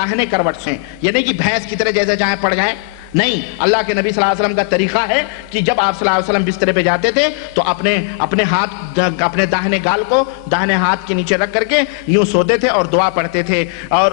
داہنے کروٹ سے، یہ نہیں کہ بھینس کی طرح جیسے چاہیں پڑ جائیں، نہیں، اللہ کے نبی صلی اللہ علیہ وسلم کا طریقہ ہے کہ جب آپ صلی اللہ علیہ وسلم بسترے پہ جاتے تھے تو اپنے ہاتھ اپنے داہنے گال کو داہنے ہاتھ کے نیچے رکھ کر کے یوں سوتے تھے اور دعا پڑھتے تھے اور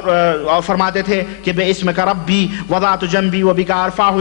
فرماتے تھے کہ بے اسمک ربی وضعت جنبی وبک ارفعہ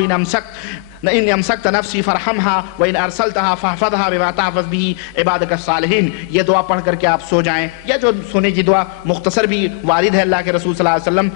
ان امسکت نفسی فرحمہا وان ارسلتہا فاحفظہا بما تحفظ بھی عبادک الصالحین. یہ دعا پڑھ کر کے آپ سو جائیں، یا جو سونے کی دعا مختصر بھی وارد ہے اللہ کے رسول صلی اللہ علیہ وسلم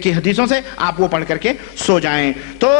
کی حدیثوں سے، آپ وہ پڑھ کر کے سو جائیں. تو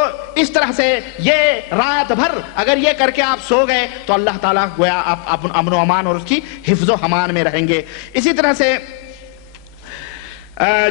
اس طرح سے یہ رات بھر اگر یہ کر کے آپ سو گئے تو اللہ تعالیٰ گویا آپ امن و امان اور اس کی حفظ و امان میں رہیں گے. اسی طرح سے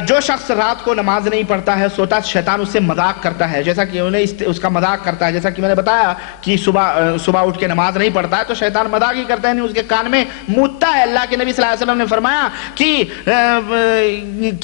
جو شخص رات کو نماز نہیں پڑھتا ہے، سوتا، شیطان اس سے مذاق کرتا ہے، جیسا کہ انہیں اس کا مذاق کرتا ہے. جیسا کہ میں نے بتایا کہ صبح اٹھ کے نماز نہیں پڑھتا ہے تو شیطان مذاق ہی کرتا ہے، نہیں اس کے کان میں مونتا ہے. اللہ کے نبی صلی اللہ علیہ وسلم نے فرمایا کہ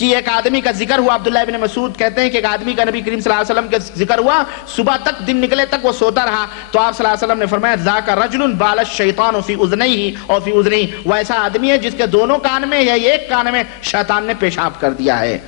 ایک آدمی کا ذکر ہوا، عبداللہ ابن مسعود کہتے ہیں کہ ایک آدمی کا نبی کریم صلی اللہ علیہ وسلم کا ذکر ہوا، صبح تک دن نکلے تک وہ سوتا رہا، تو آپ صلی اللہ علیہ وسلم نے فرمایا ذاک رجل بال الشیطان فی اذنیہ اور فی اذنیہ، وہ ایسا آدمی ہے جس کے دونوں کان میں یا ایک کان میں شیطان نے پیشاب کر دیا ہے.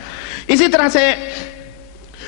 اسی طرح سے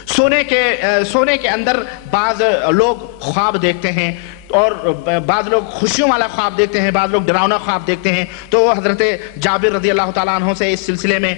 سونے کے اندر بعض لوگ خواب دیکھتے ہیں اور بعض لوگ خوشیوں والا خواب دیکھتے ہیں، بعض لوگ ڈراؤنا خواب دیکھتے ہیں. تو حضرت جابر رضی اللہ تعالیٰ عنہ سے اس سلسلے میں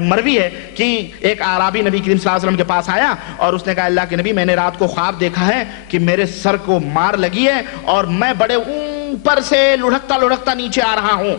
مروی ہے کہ ایک اعرابی نبی کریم صلی اللہ علیہ وسلم کے پاس آیا اور اس نے کہا اللہ کے نبی میں نے رات کو خواب دیکھا ہے کہ میرے سر کو مار لگی ہے اور میں بڑے اوپر سے لڑھکتا نیچے آ رہا ہوں.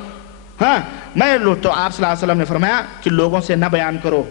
ہاں تو آپ صلی اللہ علیہ وسلم نے فرمایا کہ لوگوں سے نہ بیان کرو،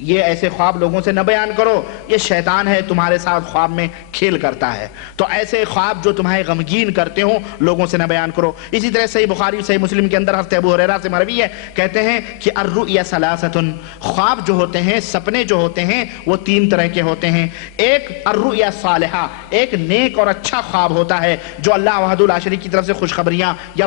یہ ایسے خواب لوگوں سے نہ بیان کرو، یہ شیطان ہے تمہارے ساتھ خواب میں کھیل کرتا ہے. تو ایسے خواب جو تمہیں غمگین کرتے ہوں لوگوں سے نہ بیان کرو. اسی طرح صحیح بخاری صحیح مسلم کے اندر حضرت ابو ہریرہ سے مروی ہے، کہتے ہیں کہ الرؤیا ثلاثۃ، خواب جو ہوتے ہیں، سپنے جو ہوتے ہیں وہ تین طرح کے ہوتے ہیں. ایک الرؤیا صالحہ، ایک نیک اور اچھا خواب ہوتا ہے جو اللہ وحدہ لا شریک کی طرف سے خوشخبریاں یا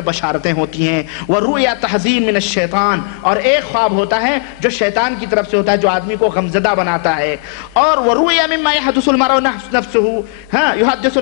بشارتیں ہوتی ہیں. والرؤیا تحزین من الشیطان، اور ایک خواب ہوتا ہے جو شیطان کی طرف سے ہوتا ہے جو آدمی کو غمزدہ بناتا ہے. اور وَرُؤْيَا مِمَّا يَحْدُثُ الْمَرْءُ نَفْسُهُ، ہاں يُحَدِّثُ،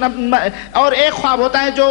اور ایک خواب ہوتا ہے جو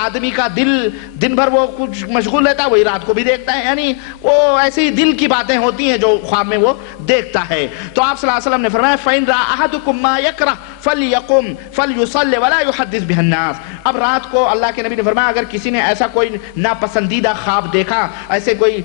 آدمی کا دن بھر وہ کچھ مشغول رہتا ہے وہی رات کو بھی دیکھتا ہے، یعنی وہ ایسی دل کی باتیں ہوتی ہیں جو خواب میں وہ دیکھتا ہے. تو آپ صلی اللہ علیہ وسلم نے فرمایا فَإِنْ رَأَ أَحَدُكُمْ مَا يَكْرَهُ فَلْيَقُمْ فَلْيُصَلِّ وَلَا يُحَدِّثْ بِهِ النَّاسَ. اب رات کو اللہ کے نبی نے فرمایا اگر کسی نے ایسا کوئی ناپسندیدہ خواب دیکھا، ایسے کوئی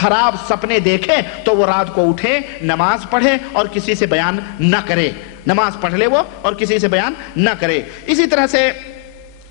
خراب سپنے دیکھے تو وہ رات کو اٹھے، نماز پڑھے اور کسی سے بیان نہ کرے. نماز پڑھ لے وہ اور کسی سے بیان نہ کرے. اسی طرح سے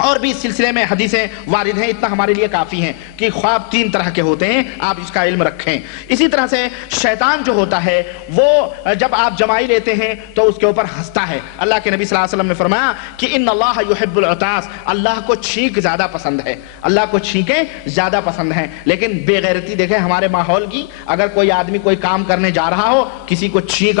اور بھی اس سلسلے میں حدیثیں وارد ہیں، اتنا ہمارے لیے کافی ہیں کہ خواب تین طرح کے ہوتے ہیں، آپ اس کا علم رکھیں. اسی طرح سے شیطان جو ہوتا ہے وہ جب آپ جمائی لیتے ہیں تو اس کے اوپر ہنستا ہے. اللہ کے نبی صلی اللہ علیہ وسلم نے فرمایا کہ ان اللہ یحب العطاس، اللہ کو چھینک زیادہ پسند ہے، اللہ کو چھینکیں زیادہ پسند ہیں. لیکن بے غیرتی دیکھیں ہمارے ماحول کی، اگر کوئی آدمی کوئی کام کرنے جا رہا ہو، کسی کو چھینک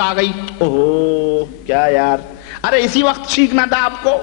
آ گئی، اوہ کیا یار، ارے اسی وقت چھینکنا تھا آپ کو،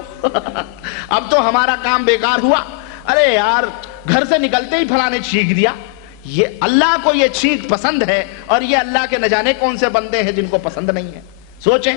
اب تو ہمارا کام بیکار ہوا، ارے یار گھر سے نکلتے ہی پھلاں نے چھینک دیا. یہ اللہ کو یہ چھینک پسند ہے اور یہ اللہ کے نہ جانے کون سے بندے ہیں جن کو پسند نہیں ہے. سوچیں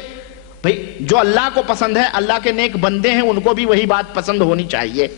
بھئی جو اللہ کو پسند ہے، اللہ کے نیک بندے ہیں، ان کو بھی وہی بات پسند ہونی چاہیے.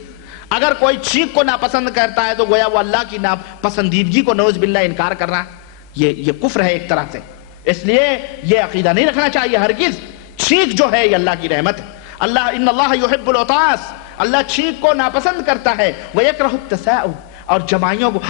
اگر کوئی چھینک کو ناپسند کرتا ہے تو گویا وہ اللہ کی ناپسندیدگی کو نعوذ باللہ انکار کر رہا ہے. یہ کفر ہے ایک طرح سے. اس لیے یہ عقیدہ نہیں رکھنا چاہیے ہرگز. چھینک جو ہے یہ اللہ کی رحمت ہے. اللہ ان اللہ یحب العطاس، اللہ چھینک کو ناپسند کرتا ہے. وَيَكْرَهُ التَّسَاؤُلَ، اور جمائیوں کو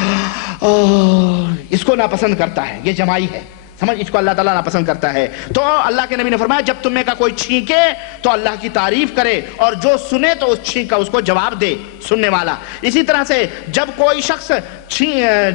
اس کو ناپسند کرتا ہے. یہ جمائی ہے، سمجھ، اس کو اللہ تعالیٰ ناپسند کرتا ہے. تو اللہ کے نبی نے فرمایا جب تم میں کا کوئی چھینکے تو اللہ کی تعریف کرے اور جو سنے تو اس چھینک کا اس کو جواب دے سننے والا. اسی طرح سے جب کوئی شخص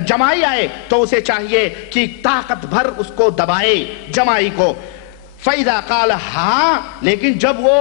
جمائی آئے تو اسے چاہیے کہ طاقت بھر اس کو دبائے جمائی کو. فَإِذَا قَالَ ہاں، لیکن جب وہ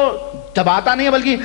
دباتا نہیں بلکہ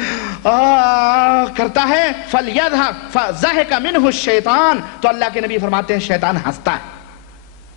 کرتا ہے فَلْيَضْحَكْ فَضَحِكَ مِنْهُ الشَّيْطَانُ، تو اللہ کے نبی فرماتے ہیں شیطان ہنستا ہے.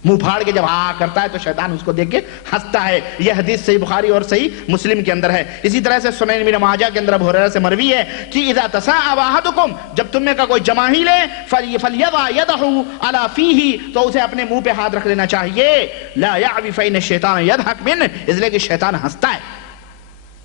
منہ پھاڑ کے جب کرتا ہے تو شیطان اس کو دیکھ کے ہنستا ہے. یہ حدیث صحیح بخاری اور صحیح مسلم کے اندر ہے. اسی طرح سے سنن ابن ماجہ کے اندر ابو ہریرہ سے مروی ہے کہ اذا تساءب احدکم، جب تم میں کا کوئی جماہی لے فلیضع یدہ علی فیہ، تو اسے اپنے منہ پہ ہاتھ رکھ لینا چاہیے. لا یعوی فإن الشیطان یضحک منہ، اس لیے کہ شیطان ہنستا ہے.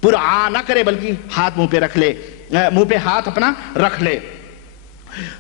پورا نہ کرے بلکہ ہاتھ منہ پہ رکھ لے، منہ پہ ہاتھ اپنا رکھ لے.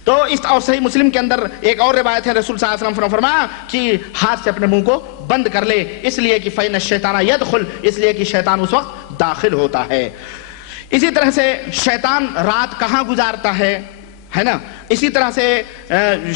تو اس اور صحیح مسلم کے اندر ایک اور روایت ہے، رسول صلی اللہ علیہ وسلم نے فرمایا کہ ہاتھ سے اپنے منہ کو بند کر لے، اس لیے کہ فَإِنَّ الشَّيْطَانَ يَدْخُلُ، اس لیے کہ شیطان اس وقت داخل ہوتا ہے۔ اسی طرح سے شیطان رات کہاں گزارتا ہے نا، اسی طرح سے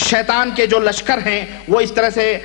شیطان کے جو لشکر ہیں وہ اس طرح سے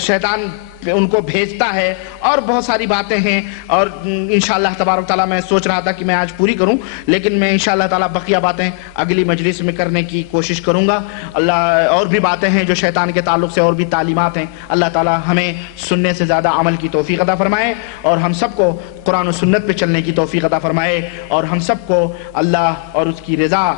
شیطان ان کو بھیجتا ہے، اور بہت ساری باتیں ہیں، اور انشاءاللہ تبارک تعالیٰ میں سوچ رہا تھا کہ میں آج پوری کروں، لیکن میں انشاءاللہ تعالیٰ بقیہ باتیں اگلی مجلس میں کرنے کی کوشش کروں گا۔ اللہ، اور بھی باتیں ہیں جو شیطان کے تعلق سے، اور بھی تعلیمات ہیں، اللہ تعالیٰ ہمیں سننے سے زیادہ عمل کی توفیق عطا فرمائے، اور ہم سب کو قرآن و سنت پہ چلنے کی توفیق عطا فرمائے، اور ہم سب کو اللہ اور اس کی رضا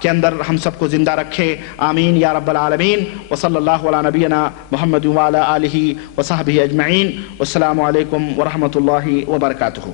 کے اندر ہم سب کو زندہ رکھے، آمین یا رب العالمین۔ وصلی اللہ علی نبینا محمد وعلی آلہ وصحبہ اجمعین، والسلام علیکم ورحمۃ اللہ وبرکاتہ۔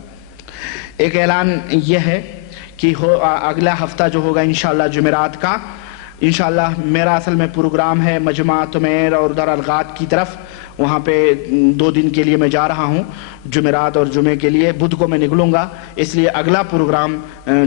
ایک اعلان یہ ہے کہ اگلا ہفتہ جو ہوگا انشاءاللہ جمعرات کا، انشاءاللہ میرا اصل میں پروگرام ہے مجمع تمیر اور ادھر الغات کی طرف، وہاں پہ 2 دن کے لیے میں جا رہا ہوں، جمعرات اور جمعے کے لیے، بدھ کو میں نکلوں گا، اس لیے اگلا پروگرام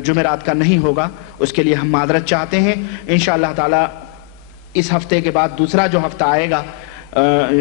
جمعرات کا نہیں ہوگا، اس کے لیے ہم معذرت چاہتے ہیں۔ انشاءاللہ تعالی اس ہفتے کے بعد دوسرا جو ہفتہ آئے گا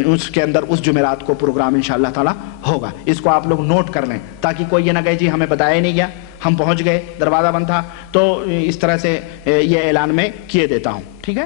اس کے اندر اس جمعرات کو پروگرام انشاءاللہ تعالی ہوگا، اس کو آپ لوگ نوٹ کر لیں تاکہ کوئی یہ نہ کہے جی ہمیں بتایا ہی نہیں گیا، ہم پہنچ گئے دروازہ بند تھا، تو اس طرح سے یہ اعلان میں کیے دیتا ہوں، ٹھیک ہے؟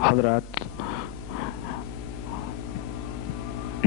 حضرات،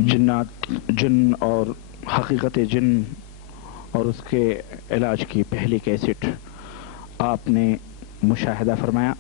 جن اور حقیقت جن اور اس کے علاج کی پہلی کیسٹ آپ نے مشاہدہ فرمایا،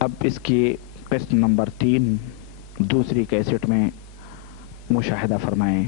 اب اس کی قسط نمبر 3 دوسری کیسٹ میں مشاہدہ فرمائیں۔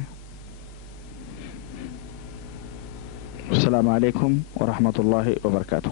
السلام علیکم ورحمۃ اللہ وبرکاتہ۔